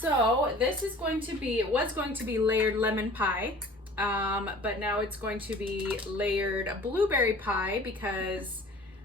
So this is going to be, was going to be layered lemon pie, but now it's going to be layered blueberry pie because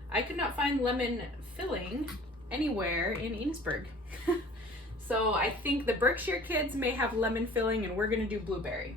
I could not find lemon filling anywhere in Enosburg. So I think the Berkshire kids may have lemon filling and we're gonna do blueberry.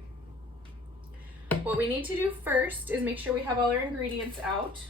What we need to do first is make sure we have all our ingredients out.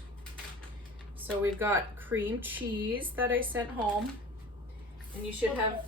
So we've got cream cheese that I sent home, and you should have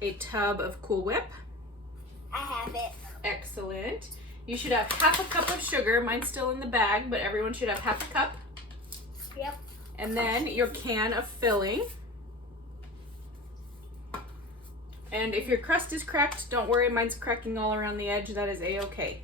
a tub of Cool Whip. I have it. Excellent. You should have half a cup of sugar. Mine's still in the bag, but everyone should have half a cup. Yep. And then your can of filling. And if your crust is cracked, don't worry, mine's cracking all around the edge. That is a-okay.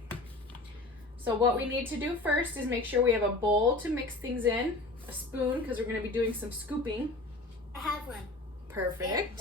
So what we need to do first is make sure we have a bowl to mix things in, a spoon, because we're going to be doing some scooping. I have one. Perfect.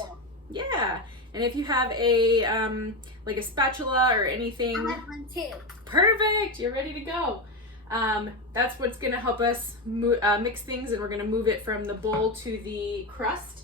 Yeah. And if you have a like a spatula or anything. I have one too. Perfect. You're ready to go. That's what's going to help us mix things, and we're going to move it from the bowl to the crust.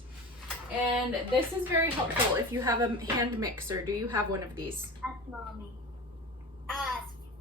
And this is very helpful if you have a hand mixer. Do you have one of these? Ask Mommy.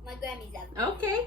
My Grammy's up. Okay.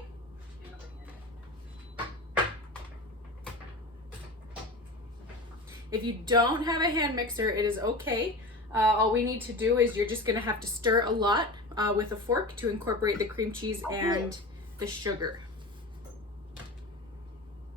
If you don't have a hand mixer, it is okay. All we need to do is you're just gonna have to stir a lot with a fork to incorporate the cream cheese and the sugar.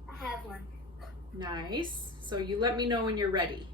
I have one. Nice. So you let me know when you're ready.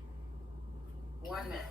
1 minute.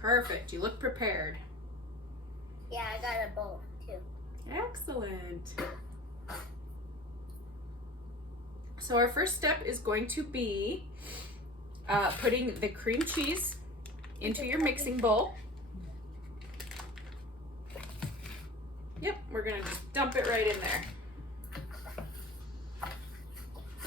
Perfect. You look prepared. Yeah, I got a bowl too. Excellent. So our first step is going to be putting the cream cheese into your mixing bowl. Yep, we're gonna just dump it right in there.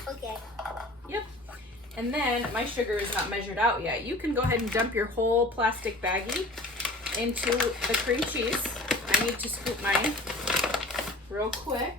Okay. Yep. And then my sugar is not measured out yet. You can go ahead and dump your whole plastic baggie into the cream cheese. I need to scoop mine real quick.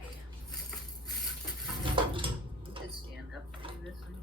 Just stand up and do this one.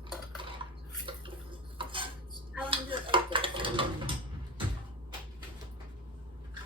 I want to do it like this.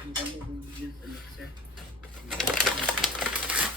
And then we will use the mixer.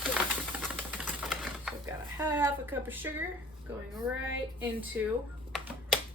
So I've got a half a cup of sugar going right into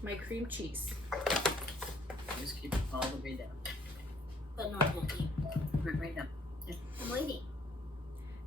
my cream cheese. Just keep it all the way down. But not looking. Right down. Yeah. I'm waiting.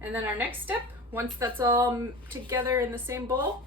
And then our next step, once that's all together in the same bowl,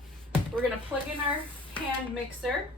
we're gonna plug in our hand mixer.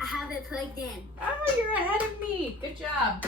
I have it plugged in. Oh, you're ahead of me. Good job.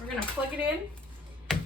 We're gonna plug it in,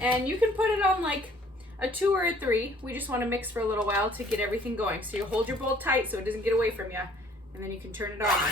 and you can put it on like a 2 or a 3. We just want to mix for a little while to get everything going. So you hold your bowl tight so it doesn't get away from you, and then you can turn it on.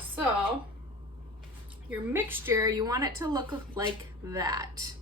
So your mixture, you want it to look like that.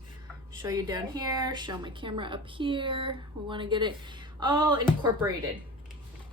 Show you down here, show my camera up here. We want to get it all incorporated.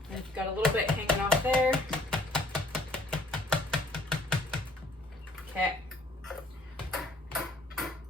And I've got a little bit hanging off there. Okay.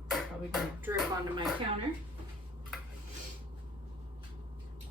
Probably gonna drip onto my counter.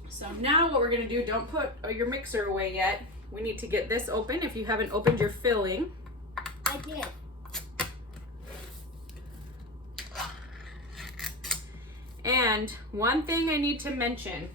So now what we're gonna do, don't put your mixer away yet. We need to get this open if you haven't opened your filling. I did. And one thing I need to mention,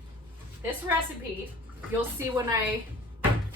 this recipe, you'll see when I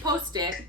post it,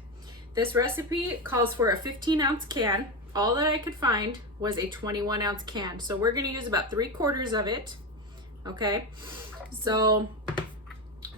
this recipe calls for a 15-ounce can. All that I could find was a 21-ounce can. So we're gonna use about 3/4 of it, okay? So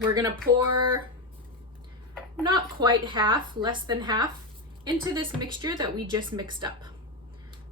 we're gonna pour not quite half, less than half, into this mixture that we just mixed up.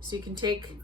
So you can take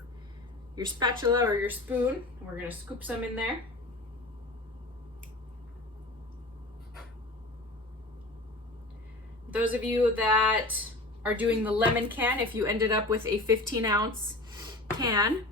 your spatula or your spoon, and we're gonna scoop some in there. Those of you that are doing the lemon can, if you ended up with a 15-ounce can,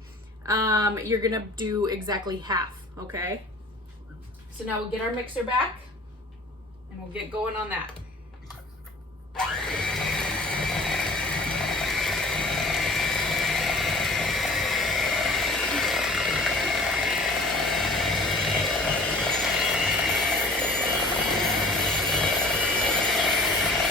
you're gonna do exactly half, okay? So now we'll get our mixer back and we'll get going on that.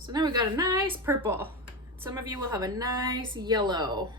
So now we got a nice purple. Some of you will have a nice yellow.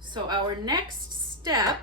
So our next step,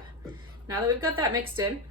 now that we've got that mixed in,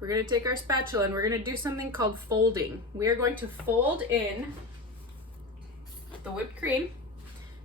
we're gonna take our spatula and we're gonna do something called folding. We are going to fold in the whipped cream.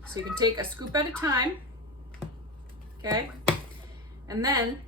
So you can take a scoop at a time, okay? And then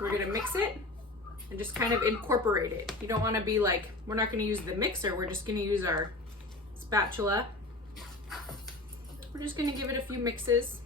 we're gonna mix it and just kind of incorporate it. You don't wanna be like, we're not gonna use the mixer, we're just gonna use our spatula. We're just gonna give it a few mixes.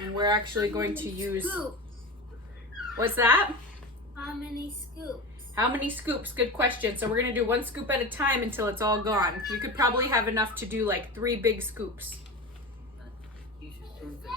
And we're actually going to use, Scoops. What's that? How many scoops? How many scoops? Good question. So we're gonna do 1 scoop at a time until it's all gone. You could probably have enough to do like 3 big scoops. Use your spoon for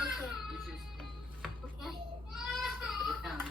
Okay. Use your spoon. Okay. Put it down.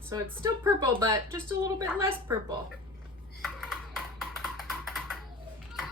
So it's still purple, but just a little bit less purple.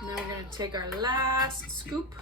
Now we're gonna take our last scoop.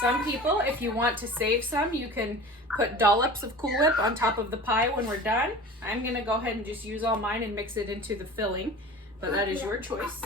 Some people, if you want to save some, you can put dollops of Cool Whip on top of the pie when we're done. I'm gonna go ahead and just use all mine and mix it into the filling, but that is your choice.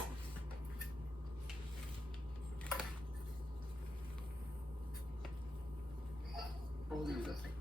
Folding goes like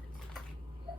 this.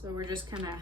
So we're just kind of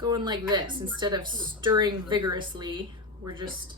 going like this. Instead of stirring vigorously, we're just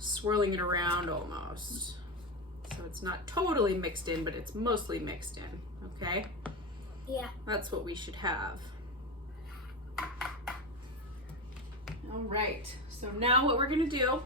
swirling it around almost. So it's not totally mixed in, but it's mostly mixed in, okay? Yeah. That's what we should have. All right, so now what we're gonna do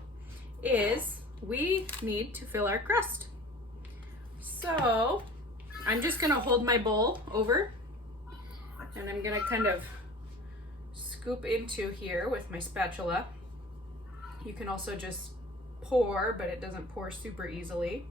is we need to fill our crust. So I'm just gonna hold my bowl over and I'm gonna kind of scoop into here with my spatula. You can also just pour, but it doesn't pour super easily.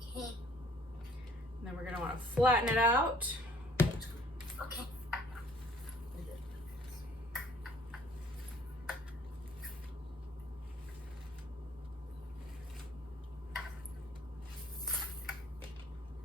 Okay. And then we're gonna wanna flatten it out. Okay.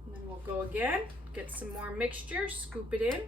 And then we'll go again, get some more mixture, scoop it in.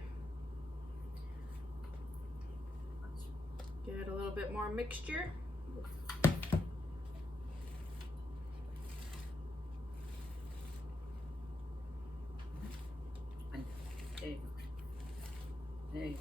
Get a little bit more mixture. There you go. There you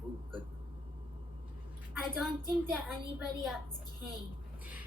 go. Ooh, good. I don't think that anybody else came.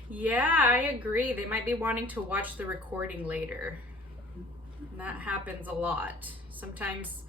Yeah, I agree. They might be wanting to watch the recording later. And that happens a lot. Sometimes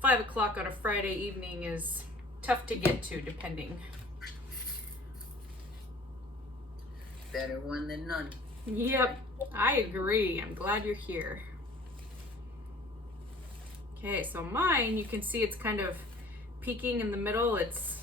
5 o'clock on a Friday evening is tough to get to, depending. Better one than none. Yep, I agree. I'm glad you're here. Okay, so mine, you can see it's kind of peaking in the middle. It's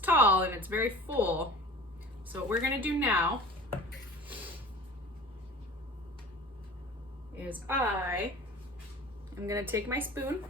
tall and it's very full. So what we're gonna do now is I'm gonna take my spoon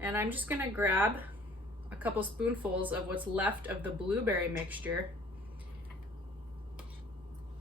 and I'm just gonna grab a couple spoonfuls of what's left of the blueberry mixture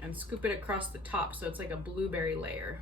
and scoop it across the top so it's like a blueberry layer.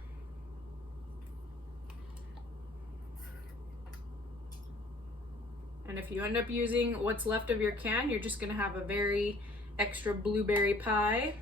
And if you end up using what's left of your can, you're just gonna have a very extra blueberry pie.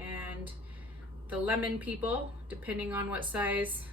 And the lemon people, depending on what size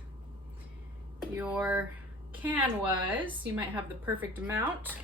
your can was, you might have the perfect amount.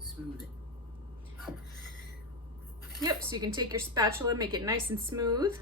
Smooth it. Yep, so you can take your spatula, make it nice and smooth.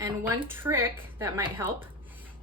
And one trick that might help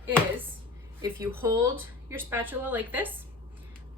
is if you hold your spatula like this,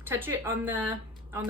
touch it on the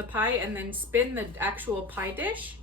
pie, and then spin the actual pie dish.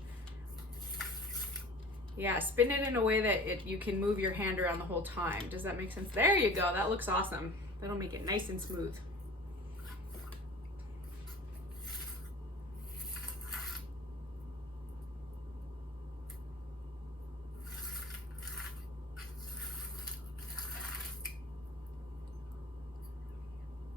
Yeah, spin it in a way that you can move your hand around the whole time. Does that make sense? There you go. That looks awesome. That'll make it nice and smooth.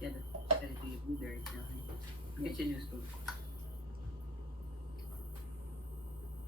You gotta do your blueberries now, honey. Get your new spoon.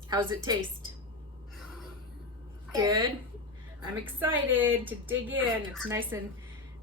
How's it taste? Good. I'm excited to dig in. It's nice and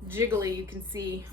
jiggly, you can see.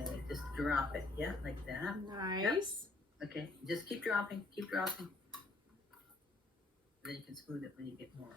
Okay, just drop it, yeah, like that. Nice. Okay, just keep dropping, keep dropping. Then you can smooth it when you get more on.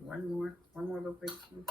One more before you smooth.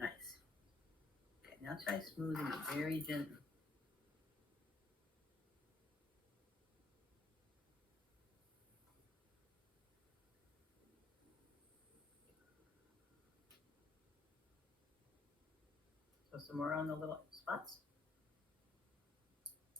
Nice. Okay, now try smoothing it very gently. So some more on the little spots.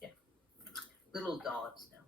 Yeah, little dollops now.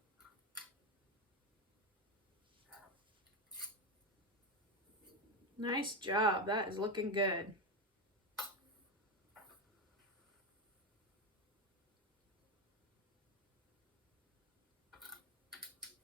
Nice job. That is looking good.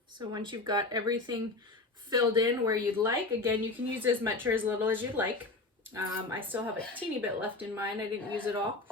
So once you've got everything filled in where you'd like, again, you can use as much or as little as you'd like. I still have a teeny bit left in mine. I didn't use it all.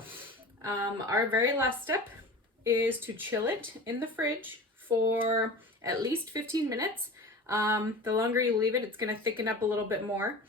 Our very last step is to chill it in the fridge for at least 15 minutes. The longer you leave it, it's going to thicken up a little bit more.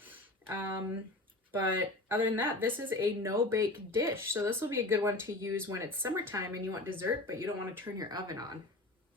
But other than that, this is a no-bake dish. So this will be a good one to use when it's summertime and you want dessert, but you don't want to turn your oven on.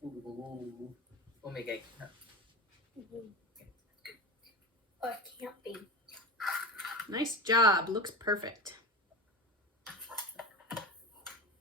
Ooh. We'll make eggs. Or it can't be. Nice job. Looks perfect.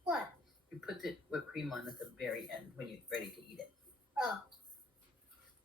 What? You put the whipped cream on at the very end when you're ready to eat it. Oh.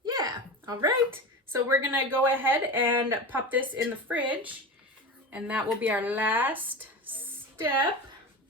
Yeah. All right. So we're going to go ahead and pop this in the fridge. And that will be our last step.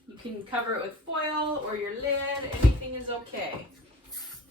You can cover it with foil or your lid. Anything is okay.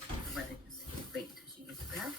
I'm going to just wait until she gets back.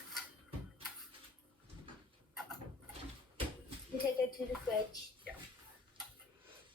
You take it to the fridge. Yeah.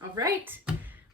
All right.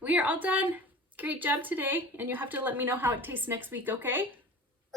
We are all done. Great job today. And you'll have to let me know how it tastes next week, okay?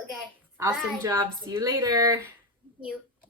Okay. Awesome Bye. job. See you later. You.